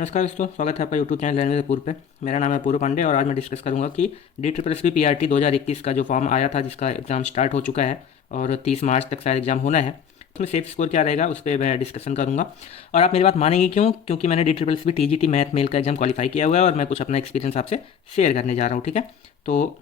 नमस्कार दोस्तों, स्वागत है आपका यूट्यूब चैनल लर्निंग विद अपूर्व पे। मेरा नाम है अपूर्व पांडे और आज मैं डिस्कस करूंगा कि DSSB PRT 2021 का जो फॉर्म आया था, जिसका एग्ज़ाम स्टार्ट हो चुका है और 30 मार्च तक शायद एग्ज़ाम होना है, उसमें सेफ स्कोर क्या रहेगा उस पर मैं डिस्कशन करूंगा। और आप मेरी बात मानेंगे क्यों? क्योंकि मैंने DSSB TGT मैथ मेल का एग्ज़ाम क्वालिफाई किया हुआ है और मैं कुछ अपना एक्सपीरियंस आपसे शेयर करने जा रहा हूँ। ठीक है, तो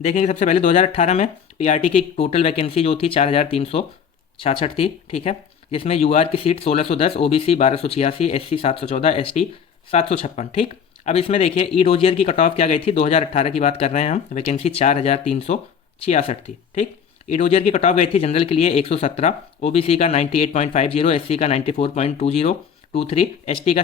देखेंगे सबसे पहले 2018 में PRT की टोटल वैकेंसी जो थी 4366 थी। ठीक है, जिसमें UR की सीट 1610, OBC 1286, SC 714, ST 756। ठीक, अब इसमें देखिए ई रोजियर की कट ऑफ क्या गई थी, 2018 की बात कर रहे हैं हम। वैकेंसी 4366 थी। ठीक, ई रोजियर की कट ऑफ गई थी जनरल के लिए 117, OBC का 98.50, SC का 94.2023, ST का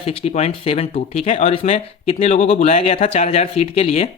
60.72। ठीक है, और इसमें कितने लोगों को बुलाया गया था 4000 सीट के लिए?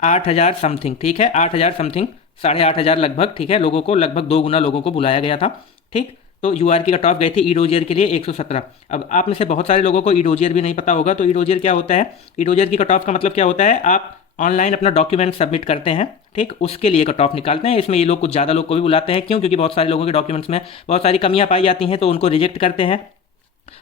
8000 समथिंग। ठीक है, 8000 समथिंग, 8500 लगभग। ठीक है, लोगों को लगभग 2 गुना लोगों को बुलाया गया था। ठीक, तो UR की कट ऑफ गई थी ई रोजियर के लिए 117। अब आप में से बहुत सारे लोगों को ई रोजियर भी नहीं पता होगा, तो ई रोजियर क्या होता है? ई रोजियर की कट ऑफ का मतलब क्या होता है? आप ऑनलाइन अपना डॉक्यूमेंट सबमिट करते हैं, ठीक, उसके लिए कट ऑफ निकालते हैं। इसमें ये लोग कुछ ज़्यादा लोग को भी बुलाते हैं। क्यों? क्योंकि बहुत सारे लोगों के डॉक्यूमेंट्स में बहुत सारी कमियां पाई जाती हैं, तो उनको रिजेक्ट करते हैं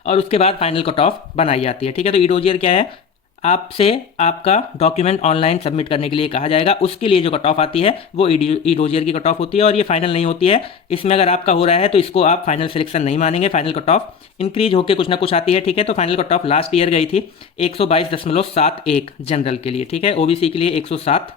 और उसके बाद फाइनल कट ऑफ बनाई जाती है। ठीक है, तो ई रोजियर क्या है? आपसे आपका डॉक्यूमेंट ऑनलाइन सबमिट करने के लिए कहा जाएगा, उसके लिए जो कट ऑफ आती है वो ई रोजियर की कट ऑफ होती है और ये फाइनल नहीं होती है। इसमें अगर आपका हो रहा है तो इसको आप फाइनल सिलेक्शन नहीं मानेंगे, फाइनल कट ऑफ इंक्रीज होकर कुछ ना कुछ आती है। ठीक है, तो final cut off last year गई थी 122.71 जनरल के लिए। ठीक है, OBC के लिए 107,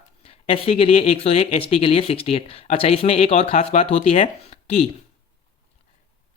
SC के लिए 101, ST के लिए 68। अच्छा, इसमें एक और खास बात होती है कि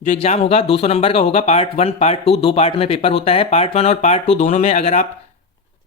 जो एग्जाम होगा 200 नंबर का होगा। पार्ट 1 पार्ट 2 दो पार्ट में पेपर होता है। पार्ट 1 और पार्ट 2 दोनों में अगर आप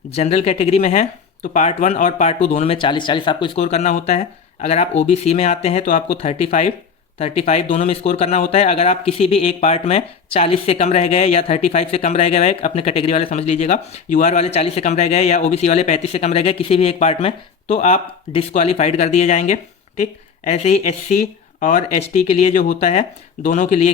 जनरल कैटेगरी में हैं तो पार्ट 1 और पार्ट 2 दोनों में 40-40 आपको स्कोर करना होता है। अगर आप OBC में आते हैं तो आपको 35 दोनों में स्कोर करना होता है। अगर आप किसी भी एक पार्ट में 40 से कम रह गए या 35 से कम रह गए, अपने कैटेगरी वाले समझ लीजिएगा, UR वाले 40 से कम रह गए या OBC वाले 35 से कम रह गए किसी भी एक पार्ट में, तो आप डिस्क्वालीफाइड कर दिए जाएंगे। ठीक, ऐसे ही SC और ST के लिए जो होता है, दोनों के लिए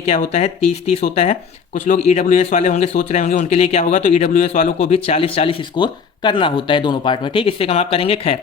क्या होता है, 30-30 होता है। कुछ लोग EWS वाले होंगे, सोच रहे होंगे उनके लिए क्या होगा, तो EWS वालों को भी 40-40 स्कोर करना होता है दोनों पार्ट में। ठीक, इससे कम आप करेंगे, खैर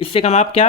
इससे कम आप क्या,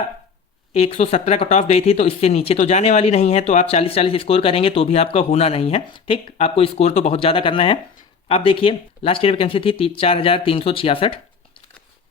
117 कट ऑफ गई थी तो इससे नीचे तो जाने वाली नहीं है, तो आप 40-40 स्कोर करेंगे तो भी आपका होना नहीं है। ठीक, आपको स्कोर तो बहुत ज़्यादा करना है। आप देखिए लास्ट ईयर वैकेंसी थी 4366।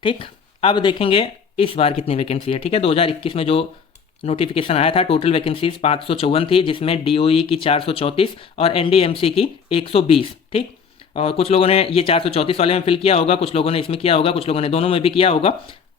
ठीक, अब देखेंगे इस बार कितनी वैकेंसी है। ठीक है, 2021 में जो नोटिफिकेशन आया था, टोटल वैकेंसीज 554 थी, जिसमें DOE की 434 और NDMC की 120। ठीक, और कुछ लोगों ने ये 434 वाले में फिल किया होगा, कुछ लोगों ने इसमें किया होगा, कुछ लोगों ने दोनों में भी किया होगा।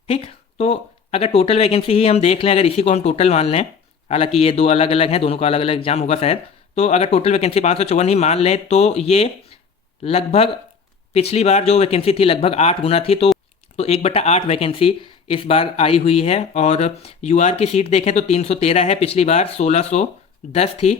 ठीक, तो अगर टोटल वैकेंसी ही हम देख लें, अगर इसी को हम टोटल मान लें, हालांकि ये दो अलग अलग हैं, दोनों का अलग अलग एग्जाम होगा शायद, तो अगर टोटल वैकेंसी 554 ही मान लें तो ये लगभग पिछली बार जो वैकेंसी थी लगभग 8 गुना थी। तो 1/8 वैकेंसी इस बार आई हुई है। और UR की सीट देखें तो 313 है, पिछली बार 1610 थी।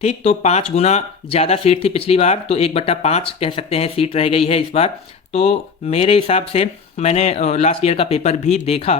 ठीक, तो 5 गुना ज़्यादा सीट थी पिछली बार, तो 1/5 कह सकते हैं सीट रह गई है इस बार। तो मेरे हिसाब से मैंने लास्ट ईयर का पेपर भी देखा।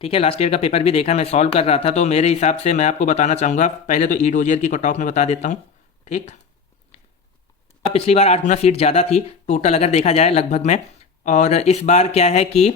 ठीक है, लास्ट ईयर का पेपर भी देखा, मैं सॉल्व कर रहा था, तो मेरे हिसाब से मैं आपको बताना चाहूँगा। पहले तो ई रोजियर की कट ऑफ में बता देता हूँ। ठीक, पिछली बार 8 गुना सीट ज़्यादा थी टोटल अगर देखा जाए लगभग में, और इस बार क्या है कि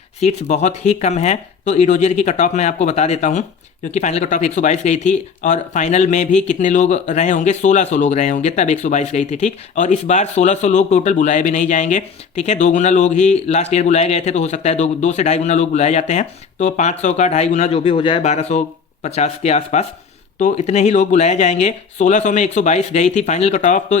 सीट्स बहुत ही कम है। तो ई रोजियर की कट ऑफ मैं आपको बता देता हूँ, क्योंकि फाइनल कट ऑफ 122 गई थी और फाइनल में भी कितने लोग रहे होंगे, 1600 लोग रहे होंगे, तब 122 गई थी। ठीक, और इस बार 1600 लोग टोटल बुलाए भी नहीं जाएंगे। ठीक है, 2 गुना लोग ही लास्ट ईयर बुलाए गए थे, तो हो सकता है 2 से 2.5 गुना लोग बुलाए जाते हैं, तो 500 का 2.5 गुना जो भी हो जाए 1250 के आसपास, तो इतने ही लोग बुलाए जाएंगे। 1600 में 122 गई थी फाइनल कट ऑफ, तो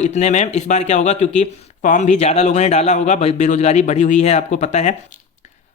इतने में इस बार क्या होगा, क्योंकि फॉर्म भी ज़्यादा लोगों ने डाला होगा, बेरोजगारी बढ़ी हुई है आपको पता है,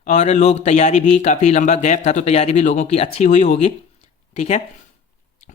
और लोग तैयारी भी, काफ़ी लंबा गैप था तो तैयारी भी लोगों की अच्छी हुई होगी। ठीक है,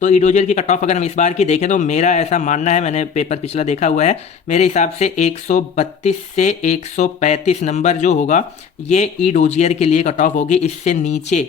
तो ई रोजियर की कट ऑफ अगर हम इस बार की देखें तो मेरा ऐसा मानना है, मैंने पेपर पिछला देखा हुआ है, मेरे हिसाब से 132 से 135 नंबर जो होगा ये ई रोजियर के लिए कट ऑफ होगी। इससे नीचे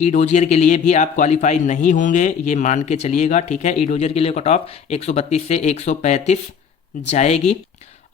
ई रोजियर के लिए भी आप क्वालिफाई नहीं होंगे, ये मान के चलिएगा। ठीक है, ई रोजियर के लिए कट ऑफ 132 से 135 जाएगी।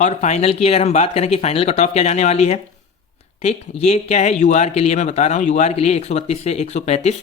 और फाइनल की अगर हम बात करें कि फाइनल कट ऑफ क्या जाने वाली है, ठीक, ये क्या है, UR के लिए मैं बता रहा हूँ, UR के लिए 132 से 135।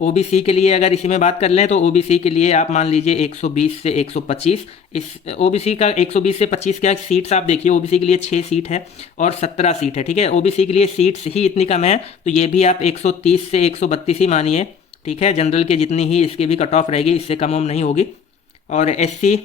OBC के लिए अगर इसी में बात कर लें तो OBC के लिए आप मान लीजिए 120 से 125। इस OBC का 120 से 25 क्या सीट्स आप देखिए, OBC के लिए 6 सीट है और 17 सीट है। ठीक है, OBC के लिए सीट्स ही इतनी कम है, तो ये भी आप 130 से 132 ही मानिए। ठीक है, जनरल के जितनी ही इसकी भी कट ऑफ रहेगी, इससे कम नहीं होगी। और SC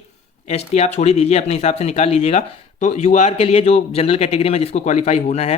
ST आप छोड़ ही दीजिए, अपने हिसाब से निकाल लीजिएगा। तो यूआर के लिए जो जनरल कैटेगरी में जिसको क्वालिफाई होना है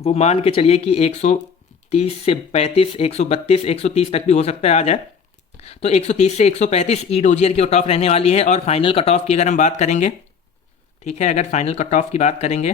वो मान के चलिए कि 130 से 35, 132, 130 तक भी हो सकता है आ जाए। तो 130 से 135 ई डोजियर की कट ऑफ रहने वाली है। और फाइनल कट ऑफ की अगर हम बात करेंगे, ठीक है, अगर फाइनल कट ऑफ की बात करेंगे,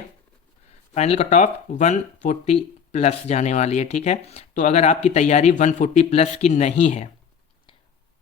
फाइनल कट ऑफ 140 प्लस जाने वाली है। ठीक है, तो अगर आपकी तैयारी 140 प्लस की नहीं है,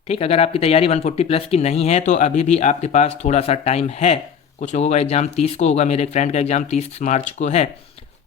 ठीक, अगर आपकी तैयारी 140 प्लस की नहीं है तो अभी भी आपके पास थोड़ा सा टाइम है। कुछ लोगों का एग्ज़ाम 30 को होगा, मेरे एक फ्रेंड का एग्ज़ाम 30 मार्च को है।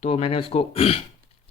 तो मैंने उसको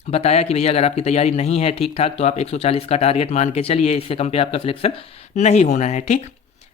बताया कि भैया अगर आपकी तैयारी नहीं है ठीक ठाक तो आप 140 का टारगेट मान के चलिए, इससे कम पे आपका सिलेक्शन नहीं होना है। ठीक,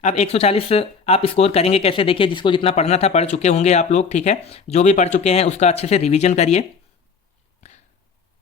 अब 140 आप स्कोर करेंगे कैसे, देखिए, जिसको जितना पढ़ना था पढ़ चुके होंगे आप लोग। ठीक है, जो भी पढ़ चुके हैं उसका अच्छे से रिवीजन करिए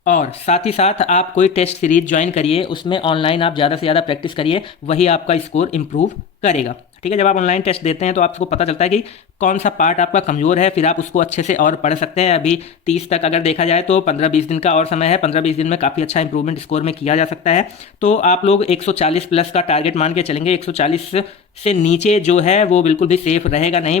और साथ ही साथ आप कोई टेस्ट सीरीज ज्वाइन करिए, उसमें ऑनलाइन आप ज़्यादा से ज़्यादा प्रैक्टिस करिए, वही आपका स्कोर इंप्रूव करेगा। ठीक है, जब आप ऑनलाइन टेस्ट देते हैं तो आपको पता चलता है कि कौन सा पार्ट आपका कमज़ोर है, फिर आप उसको अच्छे से और पढ़ सकते हैं। अभी 30 तक अगर देखा जाए तो 15-20 दिन का और समय है, 15-20 दिन में काफ़ी अच्छा इंप्रूवमेंट स्कोर में किया जा सकता है। तो आप लोग 140 प्लस का टारगेट मान के चलेंगे। 140 से नीचे जो है वो बिल्कुल भी सेफ रहेगा नहीं,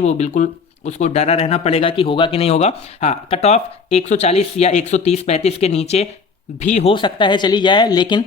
वो बिल्कुल उसको डरा रहना पड़ेगा कि होगा कि नहीं होगा। हाँ, कट ऑफ 140 या 130-35 के नीचे भी हो सकता है चली जाए, लेकिन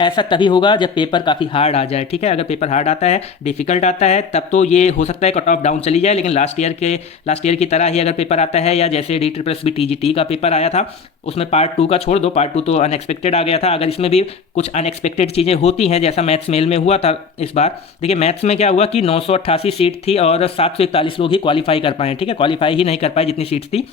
ऐसा तभी होगा जब पेपर काफ़ी हार्ड आ जाए। ठीक है, अगर पेपर हार्ड आता है, डिफिकल्ट आता है, तब तो ये हो सकता है कट ऑफ डाउन चली जाए। लेकिन लास्ट ईयर की तरह ही अगर पेपर आता है, या जैसे DSSB TGT का पेपर आया था, उसमें पार्ट 2 का छोड़ दो, पार्ट 2 तो अनएक्सपेक्टेड आ गया था। अगर इसमें भी कुछ अनएक्सपेक्टेड चीज़ें होती हैं, जैसा मैथ्स मेल में हुआ था इस बार, देखिए मैथ्स में क्या हुआ कि 988 सीट थी और 741 लोग ही क्वालिफाई कर पाए। ठीक है, क्वालिफाई ही नहीं कर पाए, जितनी सीट्स थी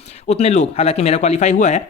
उतने लोग। हालांकि मेरा क्वालिफाई हुआ है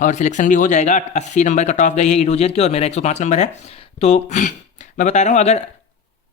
और सिलेक्शन भी हो जाएगा। 80 नंबर कट ऑफ गई है ई डोजियर की और मेरा 105 नंबर है। तो मैं बता रहा हूँ, अगर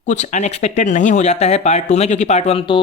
कुछ अनएक्सपेक्टेड नहीं हो जाता है पार्ट 2 में, क्योंकि पार्ट 1 तो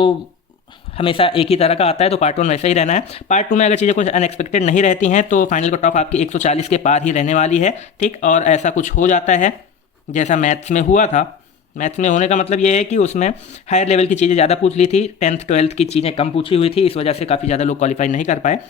हमेशा एक ही तरह का आता है, तो पार्ट 1 वैसा ही रहना है। पार्ट 2 में अगर चीज़ें कुछ अनएक्सपेक्टेड नहीं रहती हैं तो फाइनल कट ऑफ आपकी 140 के पार ही रहने वाली है। ठीक, और ऐसा कुछ हो जाता है जैसा मैथ्स में हुआ था। मैथ्स में होने का मतलब ये है कि उसमें हायर लेवल की चीज़ें ज़्यादा पूछ ली थी, 10th 12th की चीज़ें कम पूछी हुई थी, इस वजह से काफ़ी ज़्यादा लोग क्वालिफाई नहीं कर पाए।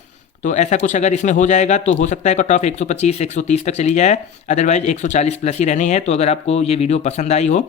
तो ऐसा कुछ अगर इसमें हो जाएगा तो हो सकता है कट ऑफ 125 130 तक चली जाए, अदरवाइज 140 प्लस ही रहनी है। तो अगर आपको ये वीडियो पसंद आई हो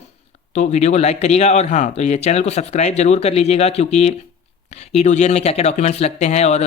तो वीडियो को लाइक करिएगा, और हाँ, तो ये चैनल को सब्सक्राइब जरूर कर लीजिएगा, क्योंकि ई डोजियर में क्या क्या डॉक्यूमेंट्स लगते हैं और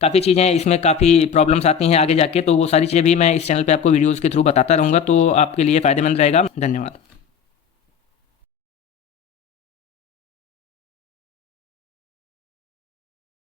काफ़ी चीज़ें इसमें काफ़ी प्रॉब्लम्स आती हैं आगे जाके, तो वो सारी चीज़ें भी मैं इस चैनल पर आपको वीडियोज़ के थ्रू बताता रहूँगा, तो आपके लिए फ़ायदेमंद रहेगा। धन्यवाद।